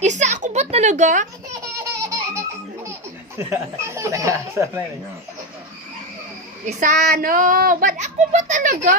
Isa ako ba talaga? Nag-aasar na yun. Isa, no. Ba't ako ba talaga?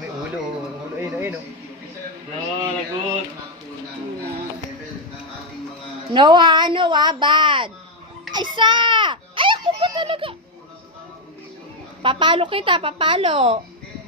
May ulo. Ayun. No, lagot. No, bad. Isa! Ay, ako ba talaga? Papalo kita, papalo.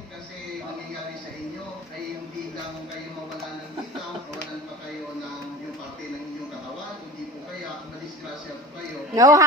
Kasi mangyayari sa inyo ay hindi lang kayo mawala ng kita, mawalan pa kayo ng yung parte ng inyong katawan, hindi po kaya madisgrasya po kayo. No.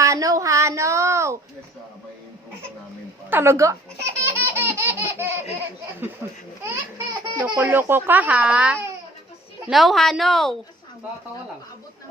Talaga? Loko-loko ka, ha? No.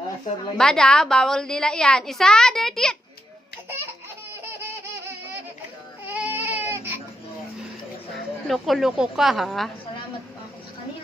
Asar lang. Bad, ha? Bawal nila yan. Isa, dirty. Loko-loko ka, ha?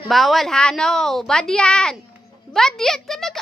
Bawal, ha? No. Bad yan. Bad yan talaga.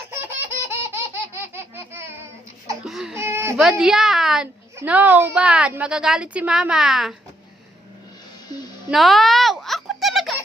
Bad yan. No, bad. Magagalit si mama. No! Ako talaga.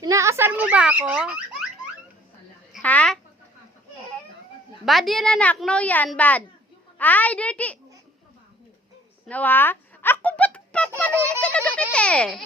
Inaasar mo ba ako? Ha? Bad yan, anak. No yan, bad. Ay, dirty. No, ha? Ako ba't papaluin talaga kita eh?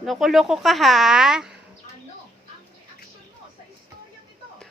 Loko-loko ka, ha?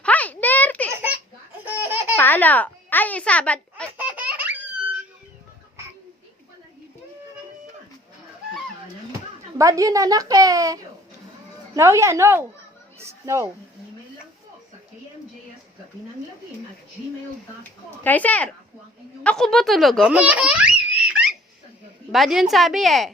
Hay, dirty. Palo. Ay, isa, bad. Ay. Bad yun, anak eh. No yan, no. No. Kaiser, ako ba talaga? Bad yun sabi eh.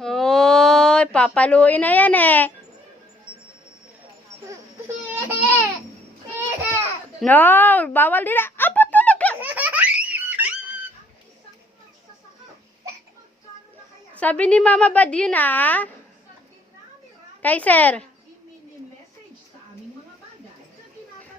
Hoy, papaluin na yan eh. No, bawal nila. Apa talaga? Sabi ni Mama bad yun ah. Kaiser.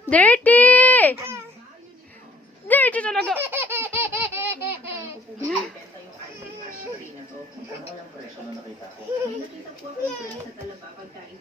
Dirty! Dirty talaga.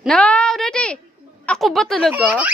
No, dirty. Ako ba talaga?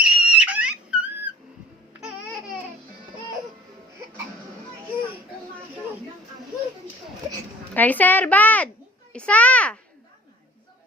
Kaiser, bad. Isa.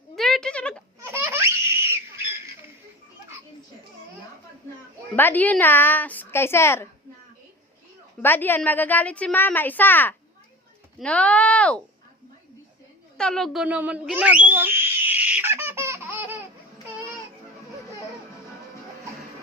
Dirty talaga. Bad yun ah, Kaiser. Bad yan, magagalit si mama. Isa. No. Talaga naman, ginagawa.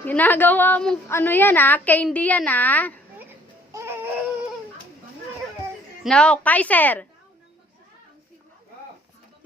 Ginagawa mong ano yan ah, candy yan ah. No, Kaiser.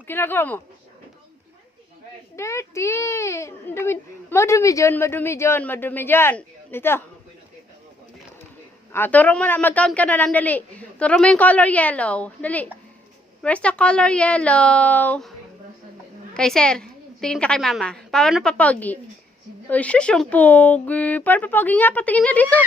Ginagawa mo? Dirty. Madumi dyan. Dito. Ah, turo mo na. Mag-count ka na lang. Dali. Turo mo yung color yellow. Dali. Where's the color yellow? Kaiser, tingin ka kay mama. Paano papogi? Ay, shush, yung pogi. Paano papogi nga? Patingin nga dito.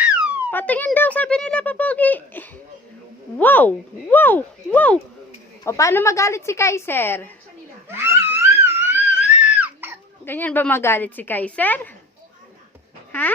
Patingin daw, sabi nila papogi. Wow. O, paano magalit si Kaiser? Ganyan ba magalit si Kaiser? Ha?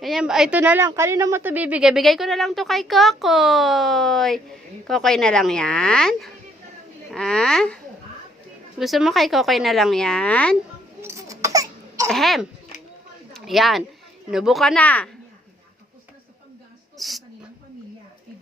Ganyan ba? Ito na lang. Kanina mo ito bibigay? Bigay ko na lang to kay Kokoy. Kokoy na lang yan? Ha? Gusto mo kay Kokoy na lang yan? Ahem. Yan. Inubo ka na.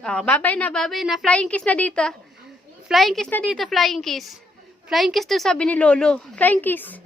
Oh, babay na. Flying kiss na dito. Flying kiss. Flying kiss to sabi ni Lolo. Flying kiss.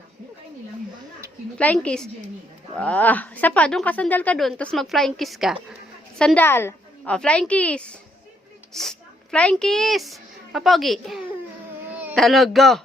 Isa pa, doon ka, sandal ka doon. Tapos mag-flying kiss ka. Sandal. Oh, flying kiss. Papogi. Talaga.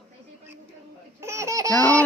Oh.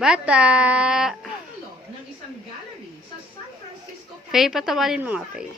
Bata. Faye, patawarin mo nga, Faye.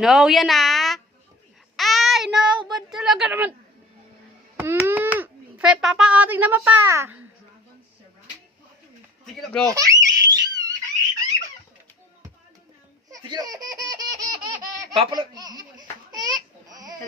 No, yan ah. Ay, no. Ba't talaga naman? tingnan mo pa. Sige lang. Go. Sige lang. Papalo.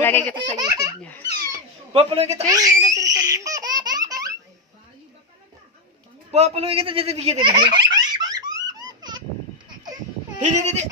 Lagay kita sa YouTube niya. Papaloy kita. Hey, electrical niya. Papaloy kita. Dito. Hindi.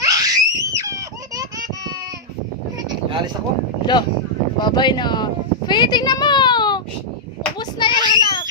Alis ako. Lo, babay na. Faye, tingnan mo. Ubus na yan, anak.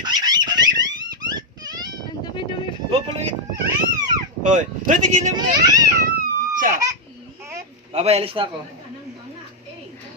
Ang dumi-dumi. Papaloy kita. Hoy. Hoy, tigilan mo na. Siya. Babay, alis na ako.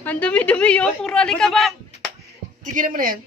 Ang dumi-dumi yun. Puro alikabak. Tigilan mo na yan.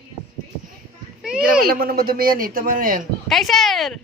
Tigilan mo, alam mo na madumi yan eh. Tama na yan. Kaiser!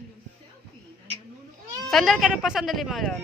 Sandal ka na pa, sandali mo doon.